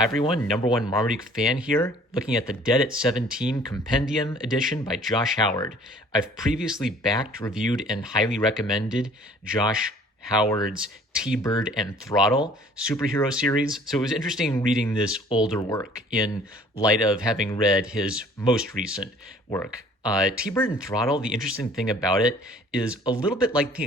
Hi everyone, number one Marmaduke fan here, looking at the Dead at 17 Compendium Edition by Josh Howard. I've previously backed, reviewed, and highly recommended Josh Howard's T-Bird and Throttle superhero series, so it was interesting reading this older work in light of having read his most recent work. T-Bird and Throttle, the interesting thing about it is a little bit like The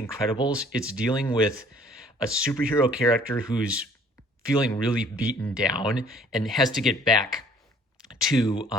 Incredibles. It's dealing with a superhero character who's feeling really beaten down and has to get back to he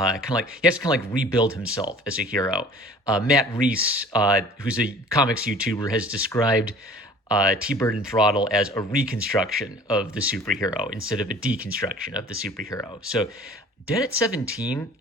has to kind of like rebuild himself as a hero. Matt Reese, who's a comics YouTuber, has described T-Bird and Throttle as a reconstruction of the superhero instead of a deconstruction of the superhero. So Dead at 17,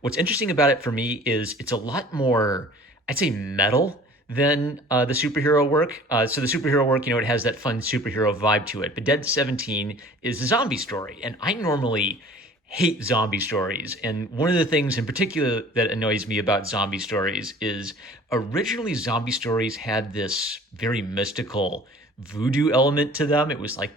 what's interesting about it for me is it's a lot more, I'd say, metal than the superhero work. So the superhero work, it has that fun superhero vibe to it. But Dead 17 is a zombie story. And I normally hate zombie stories. And one of the things in particular that annoys me about zombie stories is originally zombie stories had this very mystical voodoo element to them. It was like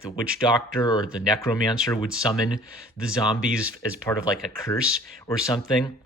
the witch doctor or the necromancer would summon the zombies as part of like a curse or something.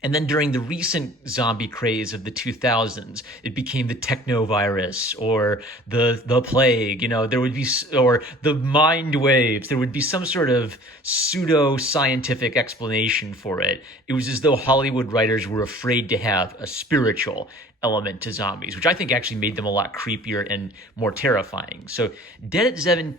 And then during the recent zombie craze of the 2000s, it became the technovirus or the plague. There would be, or the mind waves. There would be some sort of pseudo-scientific explanation for it. It was as though Hollywood writers were afraid to have a spiritual element to zombies, which I think actually made them a lot creepier and more terrifying. So Dead at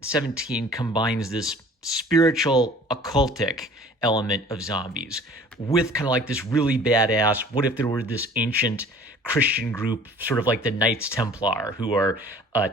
17 combines this spiritual, occultic element of zombies with kind of like this really badass, what if there were this ancient Christian group, sort of like the Knights Templar, who are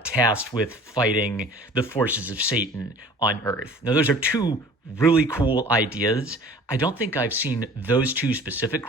tasked with fighting the forces of Satan on Earth. Now, those are two really cool ideas. I don't think I've seen those two specific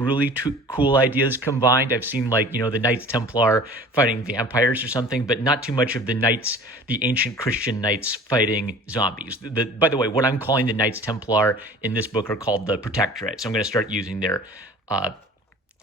cool ideas combined. I've seen the Knights Templar fighting vampires or something, but not too much of the knights, the ancient Christian knights fighting zombies. By the way, what I'm calling the Knights Templar in this book are called the Protectorate. So I'm going to start using their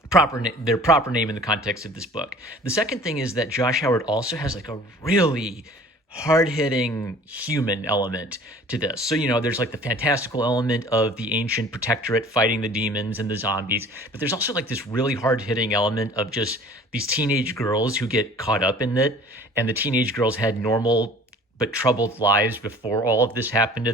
proper name in the context of this book. The second thing is that Josh Howard also has like a really hard-hitting human element to this. So, there's like the fantastical element of the ancient protectorate fighting the demons and the zombies, but there's also like this really hard-hitting element of just these teenage girls who get caught up in it, and the teenage girls had normal but troubled lives before all of this happened to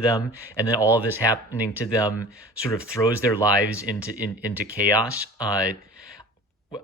them, and then all of this happening to them sort of throws their lives into chaos. One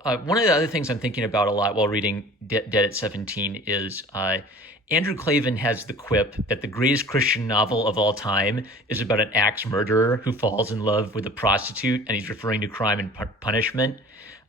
of the other things I'm thinking about a lot while reading Dead at 17 is Andrew Klavan has the quip that the greatest Christian novel of all time is about an axe murderer who falls in love with a prostitute, and he's referring to Crime and Punishment.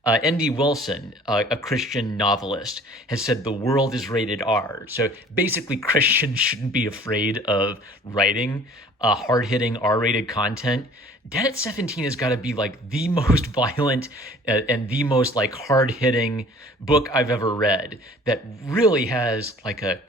N.D. Wilson, a Christian novelist, has said the world is rated R. So basically, Christians shouldn't be afraid of writing hard-hitting R-rated content. Dead at 17 has got to be like the most violent and the most like hard-hitting book I've ever read that really has like a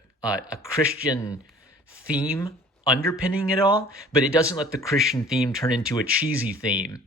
Christian theme underpinning it all, but it doesn't let the Christian theme turn into a cheesy theme,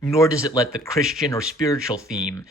nor does it let the Christian or spiritual theme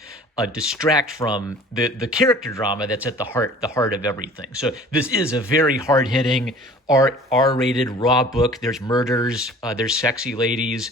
distract from the character drama that's at the heart of everything. So this is a very hard-hitting R-rated raw book. There's murders, there's sexy ladies,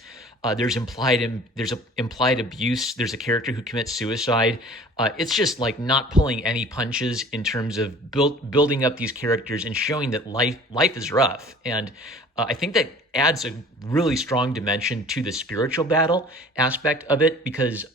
there's implied abuse. There's a character who commits suicide. It's just like not pulling any punches in terms of building up these characters and showing that life is rough. And I think that adds a really strong dimension to the spiritual battle aspect of it, because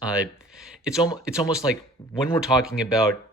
it's almost like when we're talking about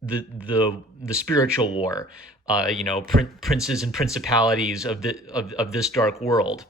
the spiritual war, princes and principalities of this dark world.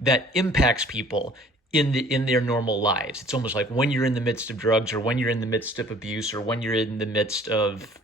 That impacts people in their normal lives. It's almost like when you're in the midst of drugs, or when you're in the midst of abuse, or when you're in the midst of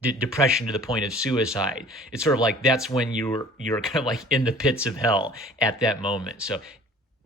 depression to the point of suicide. It's sort of like that's when you're kind of like in the pits of hell at that moment. So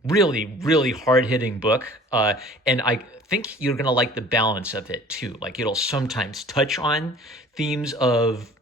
really, really hard-hitting book. And I think you're going to like the balance of it too. Like it'll sometimes touch on themes of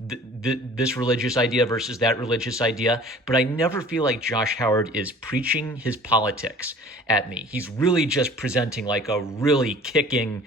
this religious idea versus that religious idea, but I never feel like Josh Howard is preaching his politics at me. He's really just presenting like a really kicking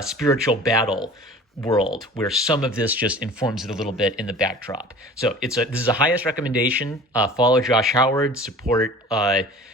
spiritual battle world where some of this just informs it a little bit in the backdrop. So this is a highest recommendation. Follow Josh Howard, support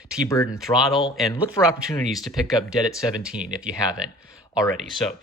T-Bird and Throttle, and look for opportunities to pick up Dead at 17 if you haven't already. So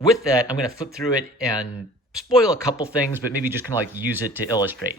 with that, I'm going to flip through it and spoil a couple things, but maybe just kind of like use it to illustrate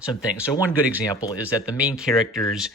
some things. So one good example is that the main characters,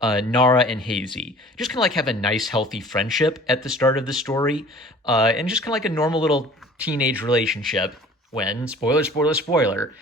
Nara and Hazy, just kind of like have a nice, healthy friendship at the start of the story, and just kind of like a normal little teenage relationship when, spoiler,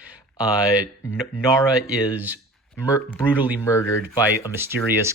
Nara is brutally murdered by a mysterious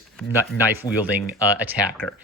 knife-wielding attacker.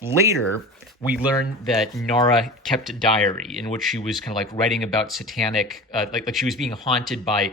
Later, we learn that Nara kept a diary in which she was kind of like writing about satanic, like she was being haunted by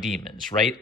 demons, right?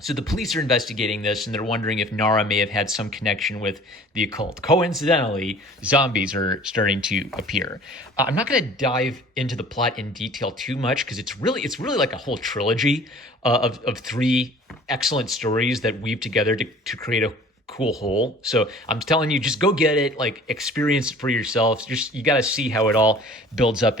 So the police are investigating this, and they're wondering if Nara may have had some connection with the occult. Coincidentally, zombies are starting to appear. I'm not going to dive into the plot in detail too much because it's really like a whole trilogy of three excellent stories that weave together to create a cool whole. So I'm telling you, just go get it, like experience it for yourself. You got to see how it all builds up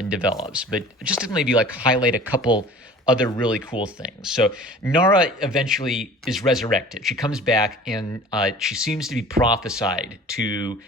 and develops. But just to maybe like highlight a couple other really cool things. So Nara eventually is resurrected. She comes back and she seems to be prophesied to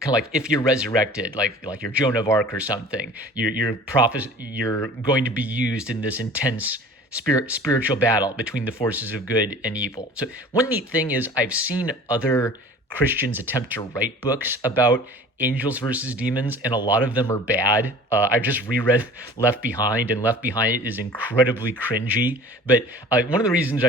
kind of like, if you're resurrected, like you're Joan of Arc or something, you're going to be used in this intense spiritual battle between the forces of good and evil. So one neat thing is I've seen other Christians attempt to write books about angels versus demons, and a lot of them are bad. I just reread Left Behind, and Left Behind is incredibly cringy. But one of the reasons I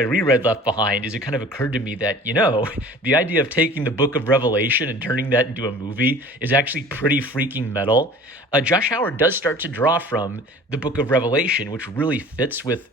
reread Left Behind is it kind of occurred to me that, the idea of taking the book of Revelation and turning that into a movie is actually pretty freaking metal. Josh Howard does start to draw from the book of Revelation, which really fits with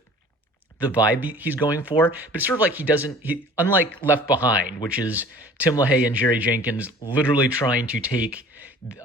the vibe he's going for, but it's sort of like unlike Left Behind, which is Tim LaHaye and Jerry Jenkins literally trying to take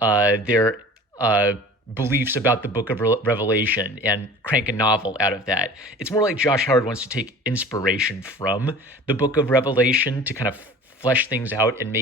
their beliefs about the book of Revelation and crank a novel out of that. It's more like Josh Howard wants to take inspiration from the book of Revelation to kind of flesh things out and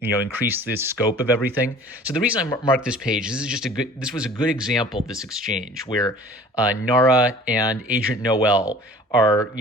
increase the scope of everything. So the reason I marked this page, this was a good example of this exchange where Nara and Agent Noel are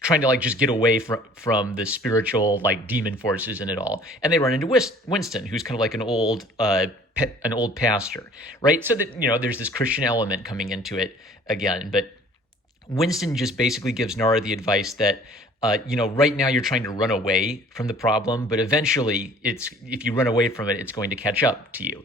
trying to like just get away from the spiritual like demon forces in it all, and they run into Winston, who's kind of like an old pastor, right? So that there's this Christian element coming into it again, but Winston just basically gives Nara the advice that right now you're trying to run away from the problem, but eventually if you run away from it, it's going to catch up to you.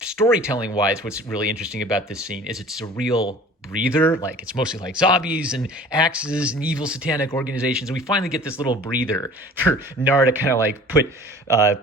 Storytelling wise, what's really interesting about this scene is it's a real breather. Like it's mostly like zombies and axes and evil satanic organizations, and we finally get this little breather for Nara to kind of like put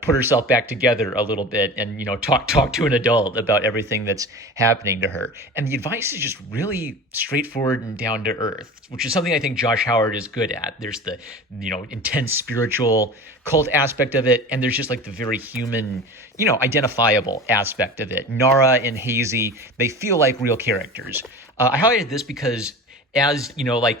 herself back together a little bit and talk to an adult about everything that's happening to her. And the advice is just really straightforward and down to earth, which is something I think Josh Howard is good at. There's the intense spiritual cult aspect of it, and there's just like the very human identifiable aspect of it. Nara and Hazy, they feel like real characters. I highlighted this because as like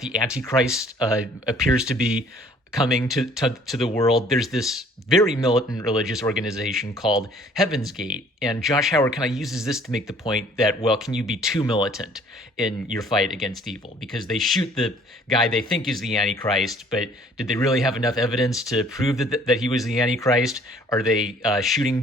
the Antichrist appears to be coming to the world, there's this very militant religious organization called Heaven's Gate, and Josh Howard kind of uses this to make the point that, well, can you be too militant in your fight against evil? Because they shoot the guy they think is the Antichrist, but did they really have enough evidence to prove that he was the Antichrist? Are they shooting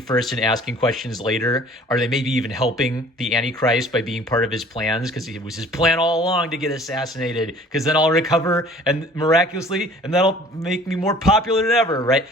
first and asking questions later? Are they maybe even helping the Antichrist by being part of his plans? Because it was his plan all along to get assassinated, because then I'll recover and miraculously, and that'll make me more popular than ever, right?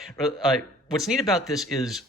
What's neat about this is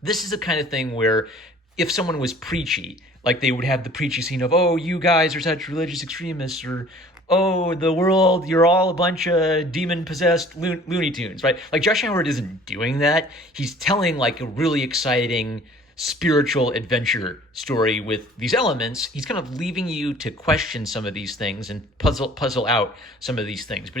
the kind of thing where if someone was preachy, like they would have the preachy scene of, oh, you guys are such religious extremists, or oh, the world, you're all a bunch of demon-possessed Looney Tunes, right? Like Josh Howard isn't doing that. He's telling like a really exciting spiritual adventure story with these elements. He's kind of leaving you to question some of these things and puzzle out some of these things. But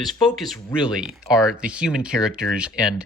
his focus really are the human characters and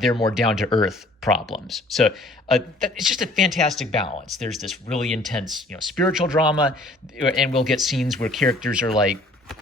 their more down-to-earth problems. So it's just a fantastic balance. There's this really intense, spiritual drama, and we'll get scenes where characters are like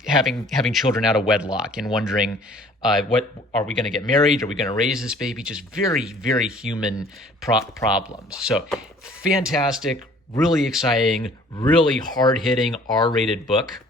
having children out of wedlock and wondering, what are we going to get married? Are we going to raise this baby? Just very, very human problems. So fantastic, really exciting, really hard-hitting R-rated book.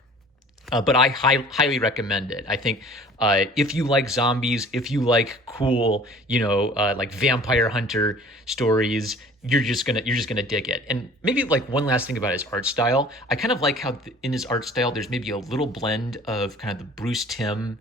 But I highly recommend it. I think if you like zombies, if you like cool, like vampire hunter stories, you're just gonna dig it. And maybe like one last thing about his art style, I kind of like how in his art style there's maybe a little blend of kind of the Bruce Timm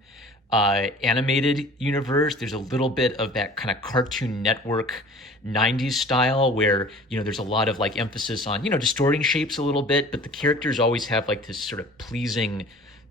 animated universe. There's a little bit of that kind of Cartoon Network 90s style where, there's a lot of like emphasis on, distorting shapes a little bit, but the characters always have like this sort of pleasing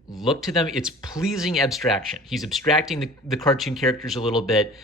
look to them. It's pleasing abstraction. He's abstracting the cartoon characters a little bit.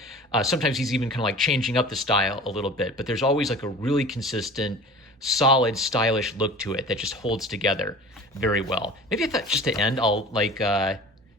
Sometimes he's even kind of like changing up the style a little bit, but there's always like a really consistent, solid, stylish look to it that just holds together very well. Maybe I thought just to end, I'll like,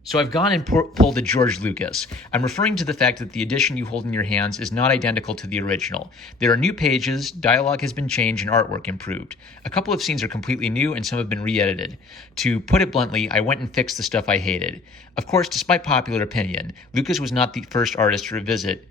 so I've gone and pulled a George Lucas. I'm referring to the fact that the edition you hold in your hands is not identical to the original. There are new pages, dialogue has been changed, and artwork improved. A couple of scenes are completely new, and some have been re-edited. To put it bluntly, I went and fixed the stuff I hated. Of course, despite popular opinion, Lucas was not the first artist to revisit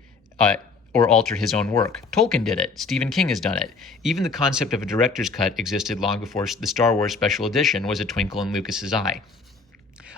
or alter his own work. Tolkien did it. Stephen King has done it. Even the concept of a director's cut existed long before the Star Wars Special Edition was a twinkle in Lucas's eye.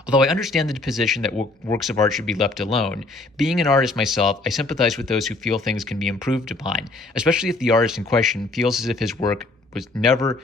Although I understand the position that works of art should be left alone, being an artist myself, I sympathize with those who feel things can be improved upon, especially if the artist in question feels as if his work was never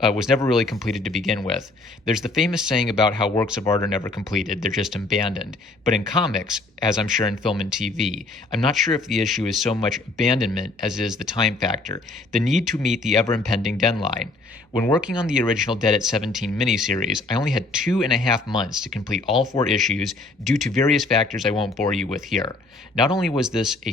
really completed to begin with. There's the famous saying about how works of art are never completed, they're just abandoned. But in comics, as I'm sure in film and TV, I'm not sure if the issue is so much abandonment as is the time factor, the need to meet the ever-impending deadline. When working on the original Dead at 17 miniseries, I only had 2.5 months to complete all 4 issues due to various factors I won't bore you with here. Not only was this a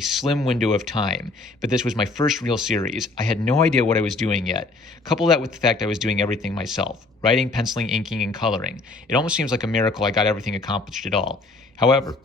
slim window of time, but this was my first real series. I had no idea what I was doing yet. Couple that with the fact I was doing everything myself. Writing, penciling, inking, and coloring. It almost seems like a miracle I got everything accomplished at all. However,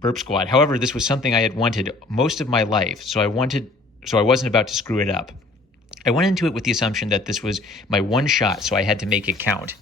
Burp Squad. However, this was something I had wanted most of my life, so I wasn't about to screw it up. I went into it with the assumption that this was my one shot, so I had to make it count.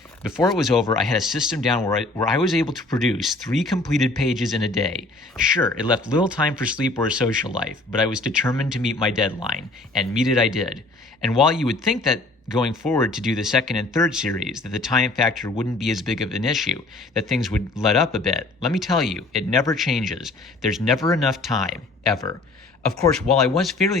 Before it was over, I had a system down where I was able to produce 3 completed pages in a day. Sure, it left little time for sleep or a social life, but I was determined to meet my deadline, and meet it I did. And while you would think that going forward to do the second and third series, that the time factor wouldn't be as big of an issue, that things would let up a bit, let me tell you, it never changes. There's never enough time, ever. Of course, while I was fairly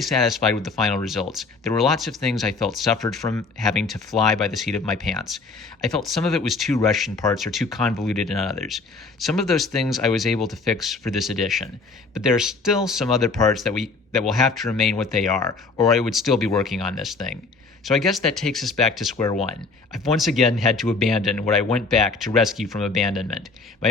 satisfied with the final results, there were lots of things I felt suffered from having to fly by the seat of my pants. I felt some of it was too rushed in parts or too convoluted in others. Some of those things I was able to fix for this edition, but there are still some other parts that will have to remain what they are, or I would still be working on this thing. So I guess that takes us back to square one. I've once again had to abandon what I went back to rescue from abandonment. My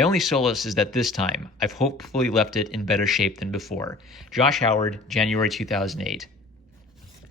only solace is that this time, I've hopefully left it in better shape than before. Josh Howard, January 2008.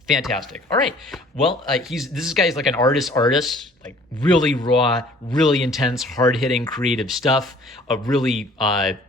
Fantastic. All right. Well, this guy's like an artist, like really raw, really intense, hard-hitting, creative stuff. A really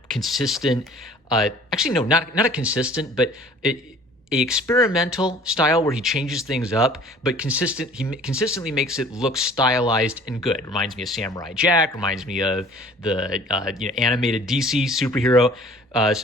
consistent. Actually, no, not a consistent, but a experimental style where he changes things up, but he consistently makes it look stylized and good. Reminds me of Samurai Jack, reminds me of the animated DC superhero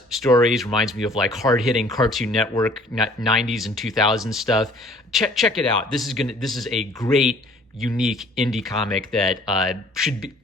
stories, reminds me of like hard-hitting Cartoon Network 90s and 2000s stuff. Check it out. This is a great, unique indie comic that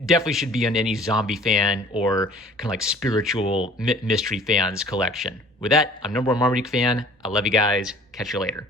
definitely should be on any zombie fan or kind of like spiritual mystery fans collection. With that, I'm number one Marmaduke fan. I love you guys. Catch you later.